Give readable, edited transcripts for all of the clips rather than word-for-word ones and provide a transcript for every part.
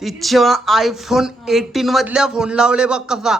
तिचे आयफोन 18 मधल्या फोन लावले बघ कसा.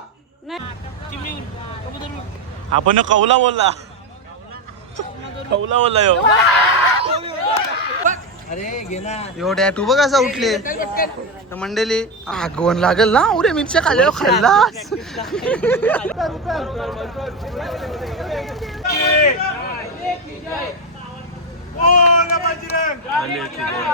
आपण कौला बोलला कौला बोलला यो. अरे घे ना एवढ्या तू बघ कसा उठले मंडेली. आगवण लागेल ना उरे मिरच्या खाल्ल्या खाल्लास.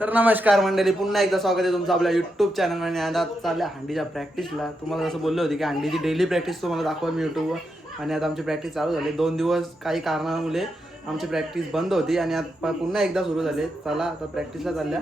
तर नमस्कार मंडळी, पुन्हा एकदा स्वागत आहे तुमचं आपल्या यूट्यूब चॅनलवर. आणि आता चालल्या हंडीच्या प्रॅक्टिसला. तुम्हाला जसं बोललो होती की हंडीची डेली प्रॅक्टिस तुम्हाला दाखवा मी यूट्यूबवर. आणि आता आमची प्रॅक्टिस चालू झाली. 2 दिवस काही कारणामुळे आमची प्रॅक्टिस बंद होती आणि आता पुन्हा एकदा सुरू झाले. चला आता प्रॅक्टिसला चालल्या.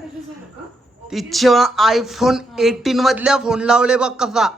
तिचे आयफोन 18 मधल्या फोन लावले बघ कसा.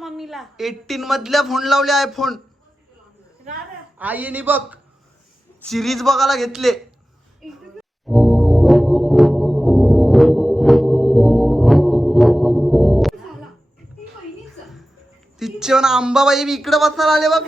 मम्मीला 18 मधल्या फोन लावले आयफोन. आईने बघ सिरीज बघायला घेतले. तिचे अंबाबाई इकडे बसायला आले बघ.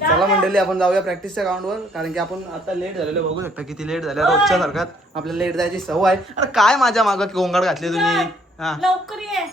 चला मंडळी आपण जाऊया प्रॅक्टिसच्या ग्राउंडवर, कारण की आपण आता लेट झालेलो. बघू शकता किती लेट झाले. रोजच्या सारखात आपल्याला लेट जायची सवय आहे. अरे काय माझ्या मागं गोंगाट घातली तुम्ही. हा लवकर ये.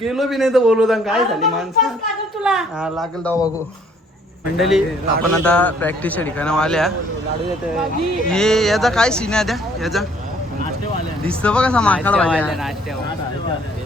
गेलो बी नाही तर बोलू काय झाली माणसं. हा लागेल जाऊ बघू. मंडळी आपण आता प्रॅक्टिसच्या ठिकाणावर आल्या. हे याचा काय सीन आहे त्या याचा दिसतो बघ कसा माकड भाज्या.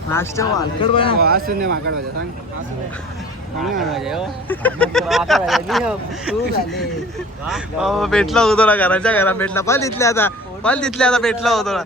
नाश्त्या वालकड भाज्या सांग. भेटला होतो ना घराच्या घरात भेटला. पण तिथले आता भेटला होतो ना.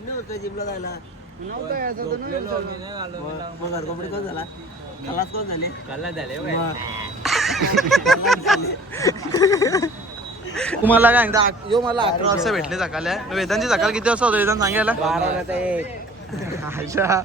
तुम्हाला काय सांगता यो मला 11 वाजता भेटले सकाळी. वेदांची सकाळ किती वाजता होतो वेदांत सांगायला. 12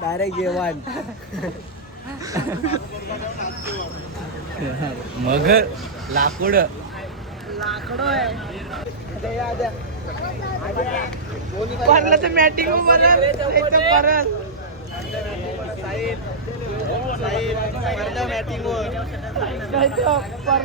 डायरेक्ट जेवण. मग लाकूड परला तर मॅटिंग परला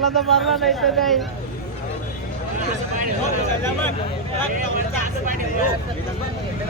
तर परला नाही तर काही.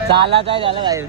चाला काय झालं काय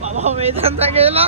बाबा वेदांता गेला.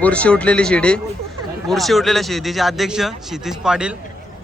बुरशी उठलेली शिडी. बुरशी उठलेल्या शिडीचे अध्यक्ष क्षितिज पाटील,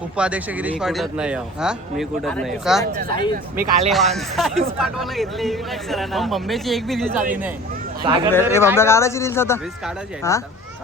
उपाध्यक्ष गिरीश पाटील. हा मी कुठत नाही का मी काले पाठवायला घेतले. मम्मीची एक बी रील झाली नाही. बंब्या काढायची रील्स आता. काढायची हा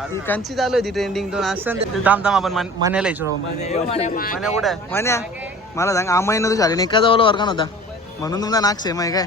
ती कंची चालू होती ट्रेंडिंग. दोन असं थांब आपण म्हणायला विचारू. म्हण्या कुठे आहे म्हण्या. मला सांग आम्ही नव्हतं शाळेने एका जवळ वर्ग नव्हता म्हणून तुमचा नाक सेम आहे काय.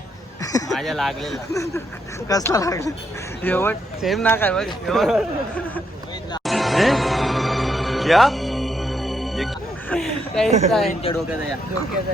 माझ्या लागलेला कसला लागले एवढ सेम नाक आहे बघ. क्या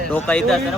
डोका इथं असतं ना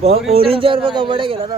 पोरींच्यावर कबड्डी गेला ना.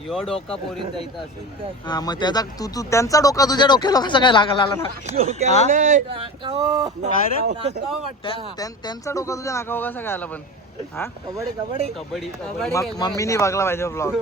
यो डोका पोरींचा इथं असेल. हा मग त्याचा तू त्यांचा डोका तुझ्या डोक्याला कसं काय लागायला ना. काय रे त्यांचा डोका तुझ्या नाकावर कसं काय आला पण. हा कबड्डी कबड्डी कबड्डी मग मम्मीनी बघला पाहिजे ब्लॉग.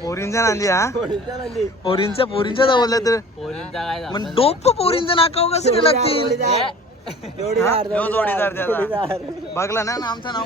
पोरींच्या नांदी. हा पोरींच्या जवळ तर पोरींचा काय मग डोप पोरींच्या नाकावर कसं काय लागतील. जोडीदार त्याला बघला ना आमचं नाव.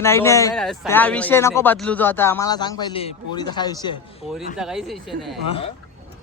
नाही नाही त्या विषय नको बदलू तो आता. मला सांग पहिले पोरीचा काय विषय. पोरींचा काहीच विषय नाही.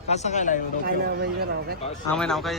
कसं काय लागलं नाव काय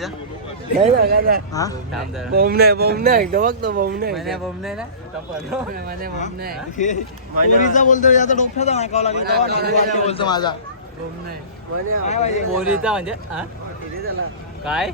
पोरीचा बोलतो आता डोक्याचा नाकावं लागेल बोलतो माझा. पोरीचा म्हणजे काय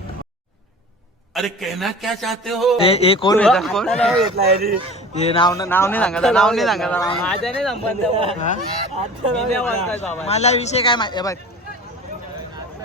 अरे कहना क्या चाहते हो? हे कोण आहे कोण नाव घेतलाय रे. हे नाव नाही सांगायचं नाव नाही सांगायचं माझ्या नाही संबंध हा? मी नाही बोलताय बाबा. मला विषय काय माहिती बघ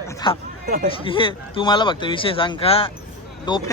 आता हे तू मला फक्त विषय सांग का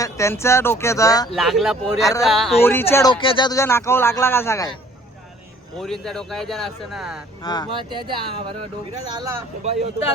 त्यांच्या डोक्याचा लागला अरे, पोरीचा पोरीच्या डोक्याच्या तुझ्या नाकावर लागला कसा काय पोरींचा डोकायचा नसतं ना हा. मग त्याच्या बरोबर डोक्यात आला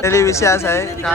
तरी विषय असा आहे का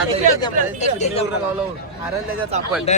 हरल्याच्या चापड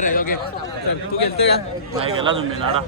तू गेलते का नाही गेला तुम्ही नाडा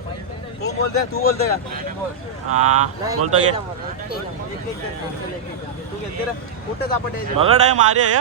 तू बोलते का हा बोलतो गे तू गेलते रे कुठे चापड यायची बघड आहे मारी आहे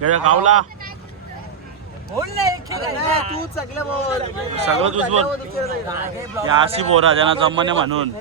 गावला तू चकल्या बोल सगळं तूच बोल या अशी बोरा ज्यांना जमणे म्हणून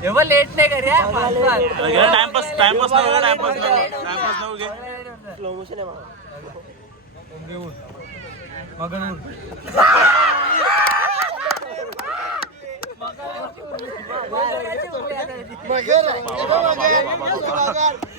एवढं लेट नाही कर टाइमपास नाही घे स्लो मोशन आहे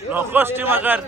लोकोष्टी मगर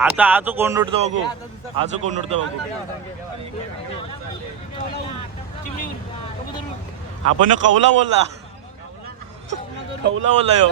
आता आजू कोण उडतो बघू आपण कौला बोलला यो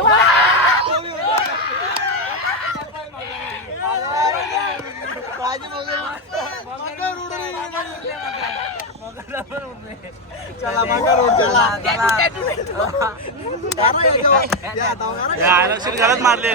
या आरक्षण घरात मारले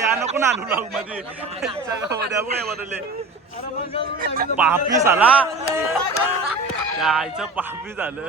या नको ना आणू लावू मध्ये काय बदलले पापी झाला त्या आईचं पापी झालं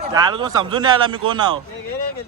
त्याला तुम्हाला समजून नाही आला मी कोण आहो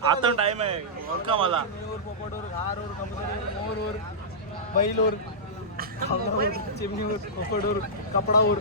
आता टाइम आहे ओळखा मला बैलूर चिमणीवर पोपडूर कपडावर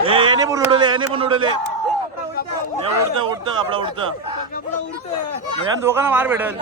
येणे पण उडवले उडतं आपला उडतं या दोघांना मार भेटेल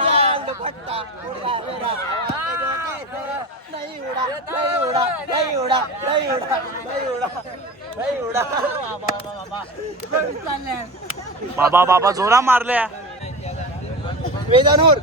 बाबा जोरा मारल्या वेदानूर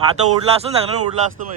आता उडला असतं सांगणार उडला असतं मग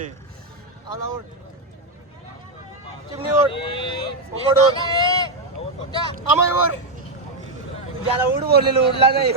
चिमणीवर पोपडूर अमयवर ज्याला उड बोललेलं उडला नाही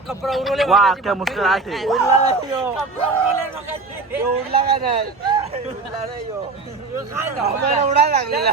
कपडा उरवले वा क्या मुश्किल आहे उडला का नाही उडला नाही उडा लागलेला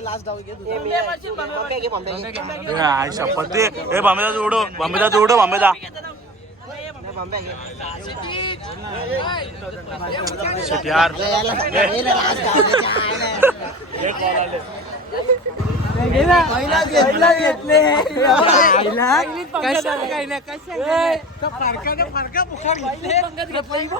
लास्ट डाव घे आई शपथ दे हे बांबेदा उडो बांबेदा शिट यार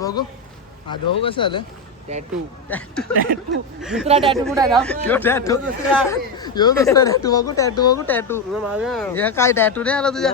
बघू कसं आलं टॅटू दुसरा टॅटू कुठे टॅटू बघू टॅटू हे काय टॅटू नाही आला तुझ्या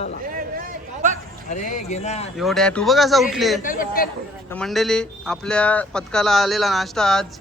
अरे घे ना यो टॅटू बघ असा उठले तर मंडळी आपल्या पथकाला आलेला नाश्ता आज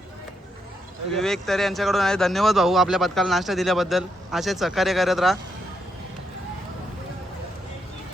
विवेक तरे यांच्याकडून आहे धन्यवाद भाऊ आपल्या पथकाला नाश्ता दिल्याबद्दल असेच सहकार्य करत राहा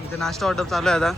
इथे नाश्ता ऑर्डर चालू आहे आता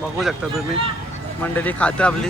बघू शकता तुम्ही मंडळी खातं आपली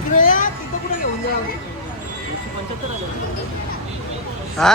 हा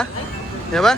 हे बघ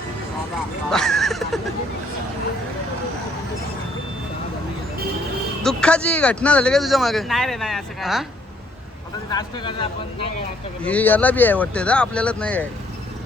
दुःखाची घटना झाली का तुझ्या मागे नाही रे नाही असं काय हा आता नाश्ता करायला आपण नाही नाश्ता करतो ही याला बी आहे वाटते ना आपल्यालाच नाही आहे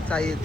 साईद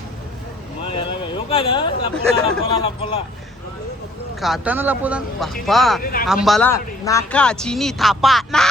खाताना लपवला बाप्पा आंबाला नाका चिनी थापा ना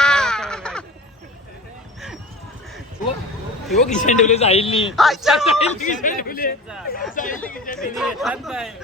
किशन ठेवले साहिलनी आयच्या.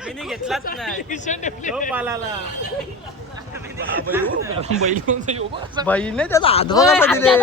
मी घेतलाच नाही किशन ठेवले पालाला बहीण त्याचा हातभार कसा दिले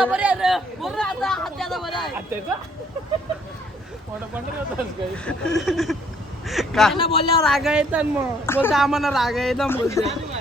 त्यांना बोलल्यावर रागा येतात मग बोलतो आम्हाला रागा येतात बोलते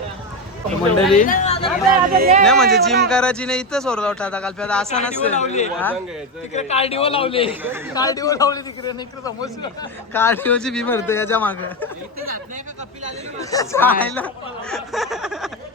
मंडळी नाही म्हणजे जिम करायची नाही इथं सोडला होता आता काल असं नसतं हा? तिकडे कार्डिओ लावले तिकडे इकडे समोसा कार्डिओची बी भरतो याच्या माग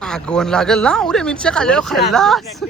आगवण लागेल ना उरे मिरच्या खाल्ल्यावर खाल्लास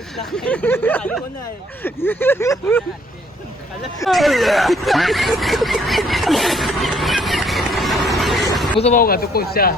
तुझा भाऊ खातो कोचच्या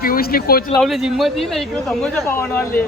पियुषने कोच लावले जिम मध्ये ना इकडे समोसा पावण आले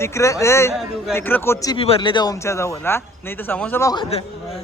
तिकडे कोची बी भरले त्या ओमच्या जवळ हा नाही तर समोसा पाव खात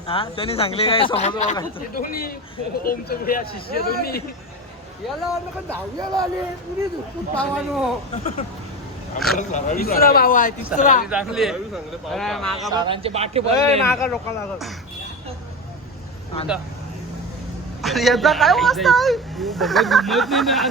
हा त्यांनी सांगले काय समोसा पाव खायचं दोन्ही ओमचं भैया शिष्य दोन्ही याला दहाव्याला आले पुरी झुकून पावानो तिसरा भाऊ आहे तिसरा चांगले सरांचे बाटे मागा लोकांना अरे याचा काय वाजता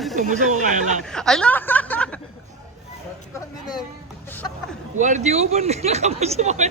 समोसा खायला आयला वर्दी हो पण नाही ना समोसा भाव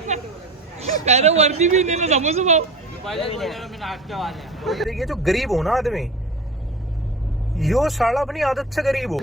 काय ना वर्दी भी नाही ना समोसा भाव ये जो गरीब हो ना आदमी यो साला अपनी आदत से गरीब हो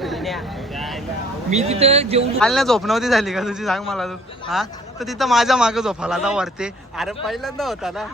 मी तिथं जेवण खालना झोप नव्हती झाली का तुझी सांग मला तू हा तर तिथं माझ्या मागं झोपाला आता वरते अरे पहिल्यांदा होता ना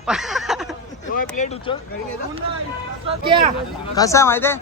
प्लेट उचल कसं आहे माहितीये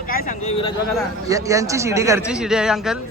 काय सांगू विराज बघा यांची शिडी घरची शिडी आहे अंकल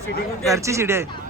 घरची शिडी आहे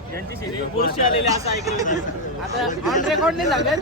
आता ऑन रेकॉर्ड नाही सांगेल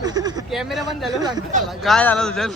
कॅमेरा पण झालं सांगतो काय झालं तुझ्या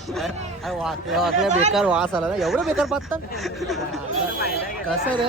बेकार वास आला ना एवढं बेकार पाहतात कसं रे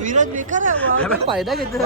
विरोध बेकार फायदा घेतो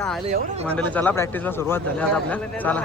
आले एवढं मंडळी चला प्रॅक्टिसला सुरुवात झाली आता आपल्या चला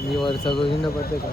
मी वरचा गोविंद पद्धत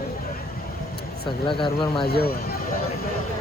सगळा कारभार माझ्यावर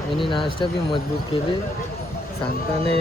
मी नाश्ता बी मजबूत केली सांगताना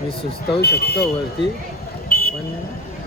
मी सुस्तावू शकतो वरती पण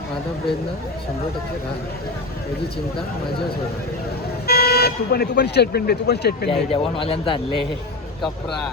माझा प्रयत्न 100% राहा त्याची चिंता माझ्यावर होती तू पण स्टेटमेंट दे तू पण स्टेटमेंट जवानवाल्यांचं आणले कपरा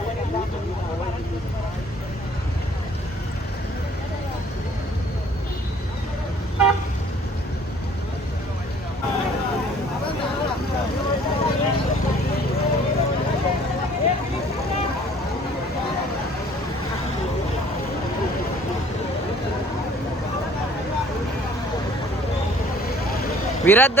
विराज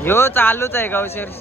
ह्यो चालूच आहे गावशेरश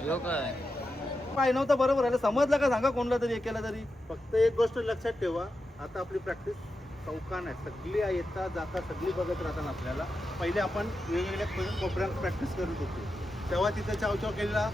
ह्यो काय पाय नव्हतं बरोबर आहे समजलं का सांगा कोणला तरी एकेला तरी फक्त एक गोष्ट लक्षात ठेवा आता आपली प्रॅक्टिस चौकान आहे सगळी येता जाता सगळी बघत राहतात आपल्याला पहिले आपण वेगवेगळ्या कोपऱ्यात प्रॅक्टिस करत होतो तेव्हा तिथे चावचाव केलेला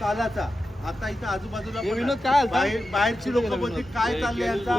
चालाचा आता इथं आजूबाजूला विनोद काय आलता? बाहेरची लोक बोलते काय चाललंय यांचा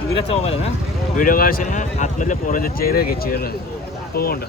विराजचा मोबाईल आहे ना व्हिडिओ काढशील ना आतमधल्या पोराचे चेहरे घे चेहरा तोंड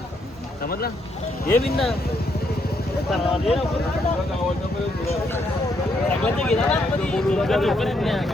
समजला हे बिंदा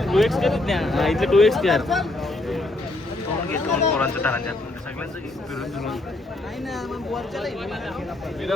टू एक्स करीत द्या इथले 2x द्या तोंड घे तोंड पोरांच्या तारांच्या आतमध्ये सगळ्यांचं फिरून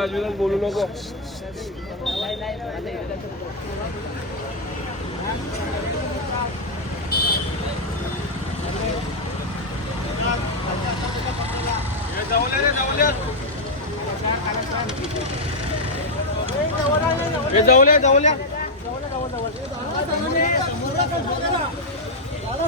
फिरून बोलू नको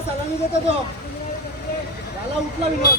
सलामी देतो तो त्याला उठला विनोद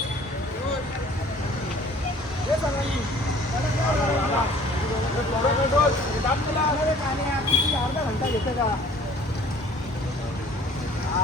अर्धा घंटा घेते का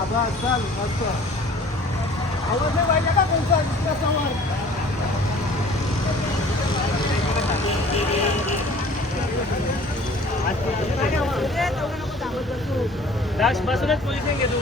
बस चल मस्त आवाज नाही पाहिजे का कोणता दुसऱ्या समोर बसूनच पोझिशन घे तू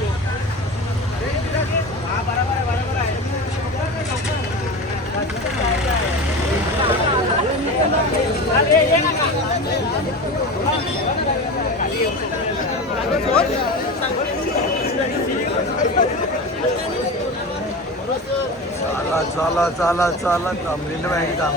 चला चला चला चला थांबलेलं पाहिजे थांब.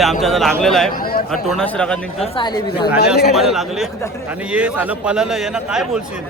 आमच्या आता लागलेला आहे तोंडाशी रागात निघतं झाले असं मला लागले आणि हे झालं पळालं यांना काय बोलशील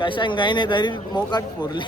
कशाने काही नाही तरी मोकाट फोडले.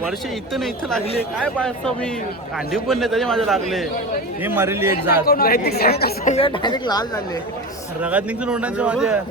वर्षे इथं नाही इथं लागले काय पाहतो मी कांडी पण नाही तरी माझे लागले हे मारली एक झाड डायरेक्ट लाल झाले. रगात निघतो तोंडांच्या माझ्या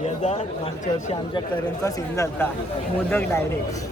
मागच्या वर्षी आमच्या करंचा सीन झाला मोदक डायरेक्ट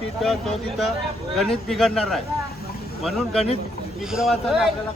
तिथं तो तिथं गणित बिघडणार आहे म्हणून गणित बिघडवायचं नाही आपल्याला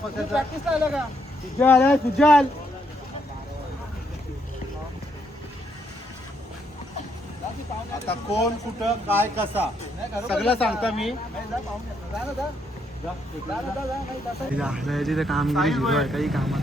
तुझ्या आता कोण कुठं काय कसा सगळं सांगता मी. तिथे कामगिरी झिरो आहे काही कामात.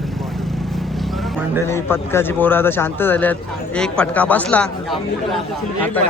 मंडळी पथकाची पोरं आता शांत झाल्यात. एक फटका बसला आता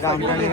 शांत झाले.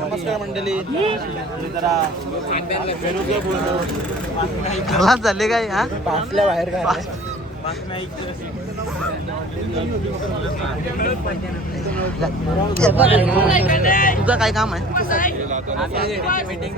नमस्कार मंडळी. जरा खलास झाले काय हा पासल्या बाहेर काय तुझं काय काम आहे. मीटिंग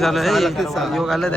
चालू आहे योग आलं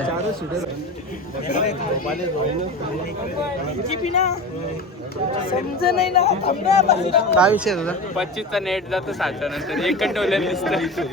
काय विषय तुझा. 25चा नेट जातो 60 नंतर एक टोल्यात दिसतं.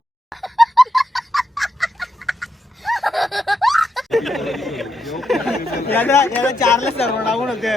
चारला सर्व डाऊन होते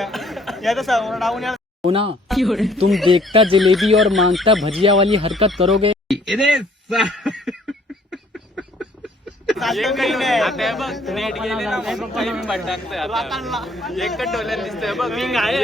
याचा सर्व डाऊन ना तुम देखता जलेबी और मांगता भजिया वाली हरकत करोगे. नेट गेले ना एक टोल्यात दिसतंय बघ मी आहे.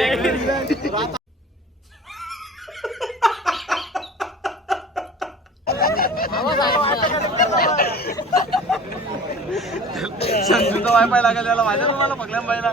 संजूचा वायफाय लागेल त्याला माझ्या तुम्हाला पगल्या पाहिला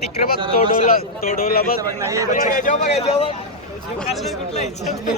तिकडे बघ तोडवला बघ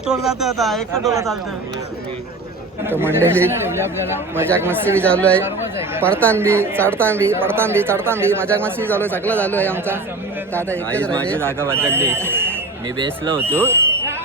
तोड जाते आता एक डोला चालतं. तर मंडळी मजाक मस्ती बी चालू आहे. पडतान बी चढतान बी पडतान बी चढतान बी मजाक मस्ती चालू आहे. सगळं चालू आहे आमचा. तर आता एकच राहिले. जागा बदलली. मी बेसला होतो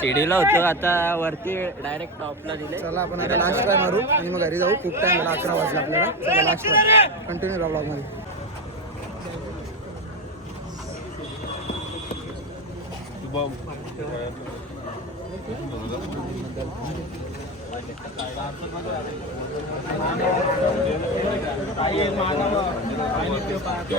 शिडीला होतो आता वरती डायरेक्ट टॉपला दिले. चला आपण आता लास्ट ट्राय मारू आणि मग घरी जाऊ. खूप टाइम झाला 11 वाजले आपल्याला. चला लास्ट ट्राय कंटिन्यू राहा ब्लॉगमध्ये.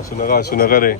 असू नका रे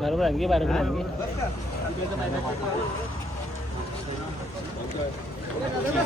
बरोबर आणखी बरोबर आणखी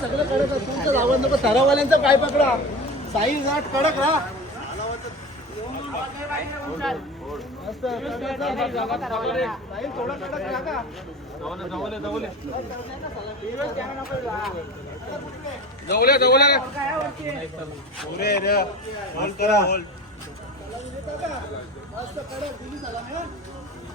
सगळं कडक तुमचं धावत नको. सरावाल्यांचं काय पकडा. साई नाट कडक राहा.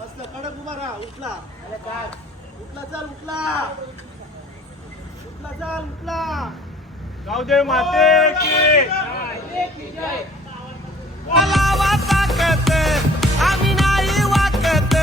मस्त कडक उभा राहा. उठला उठला चल उठला उठला चल उठला. जाऊ दे माते की आम्ही नाही वाकत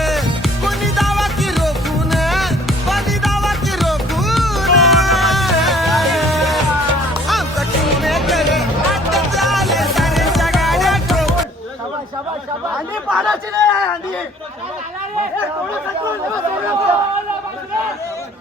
अंडी पाडायची नाही अंडी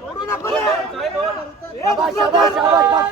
सोडू नको रे. शाबास, शाबास, शाबास,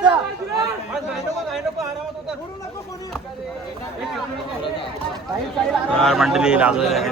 तर मंडळी लाजलेली आहे.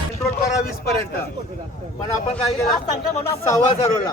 कंट्रोल करा 20 पर्यंत. पण आपण काय केलं 6,000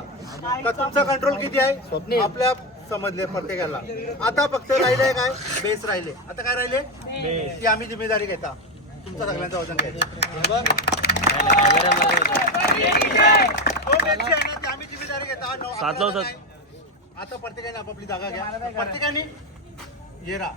का तुमचा कंट्रोल किती आहे आपल्या समजले प्रत्येकाला. आता फक्त राहिले काय बेस राहिले. आता काय राहिले ती आम्ही जिम्मेदारी घेता. तुमचा सगळ्यांचं वजन घ्यायचं. आम्ही जिम्मेदारी घेता. आता प्रत्येकाने आपापली जागा घ्या. प्रत्येकाने ये राहा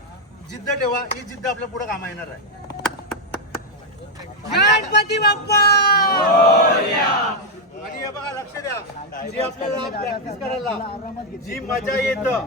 जिद्द ठेवा. ही जिद्द आपल्या पुढे कामा येणार आहे. गणपती बाप्पा. आणि हे बघा लक्ष द्या जी आपल्याला प्रॅक्टिस करायला जी मजा येतं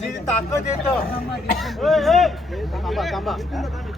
जी ताकद येतं थांबा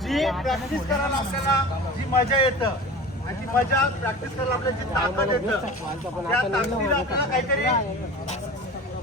जी प्रॅक्टिस करायला आपल्याला जी मजा येतं आणि ती मजा प्रॅक्टिस करायला आपल्याला जी ताकद येतं त्या ताकदीला आपल्याला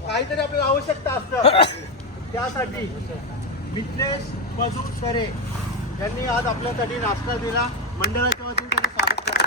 काहीतरी आपल्याला आवश्यकता असतं. त्यासाठी मिथलेश मजूर सरे यांनी आज आपल्यासाठी नाश्ता दिला. मंडळाच्या वतीने त्यांनी स्वागत करा.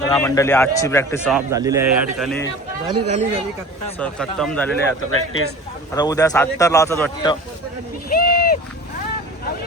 तर मंडळी आजची प्रॅक्टिस समाप्त झालेली आहे. या ठिकाणी झाली खतम झालेली आहे आता प्रॅक्टिस. आता उद्या 7 तर लावतात वाटतं.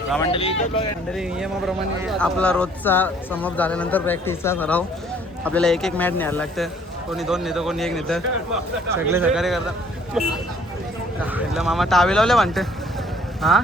मंडळी नियमाप्रमाणे आपला रोजचा समाप्त झाल्यानंतर प्रॅक्टिसचा सराव आपल्याला एक एक मॅट न्यायला लागतं. कोणी 2 नेतं कोणी 1 नेतं. सगळे सहकार्य करतात. इथलं मामा टावे लावले म्हणते. हा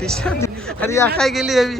टी शर्ट अरे या काय गेली हवी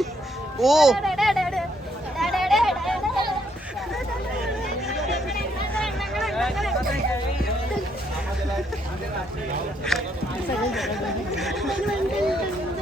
ओ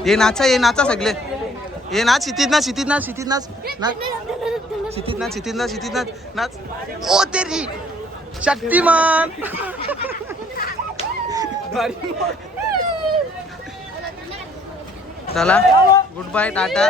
ये नाचा सगळे ये नाच क्षितिज नाच नाच ओ तेरी शक्तिमान. चला गुड बाय टाटा.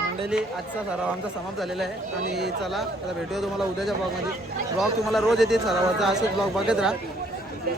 मंडळी आजचा सराव आमचा समाप्त झालेला आहे आणि चला आता भेटूया तुम्हाला उद्याच्या ब्लॉगमध्ये. ब्लॉग तुम्हाला रोज येतील सरावाचा. असेच ब्लॉग बघत राहा.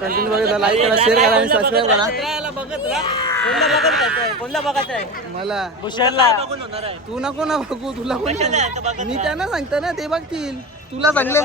कंटिन्यू बघत राहा. लाईक करा शेअर करा आणि सबस्क्राईब करा. मला तू नको ना बघू. तुला मी त्यांना सांगतो ना ते बघतील. तुला सांगले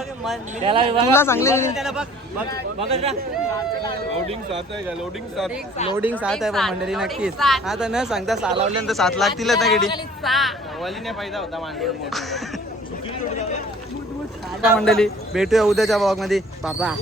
लोडिंग 7 आहे पण मंडळी नक्कीच. आता न सांगता 6 लावल्यानंतर 7 लागतील ना गेडी. मंडळी भेटूया उद्याच्या ब्लॉग मध्ये. बाबा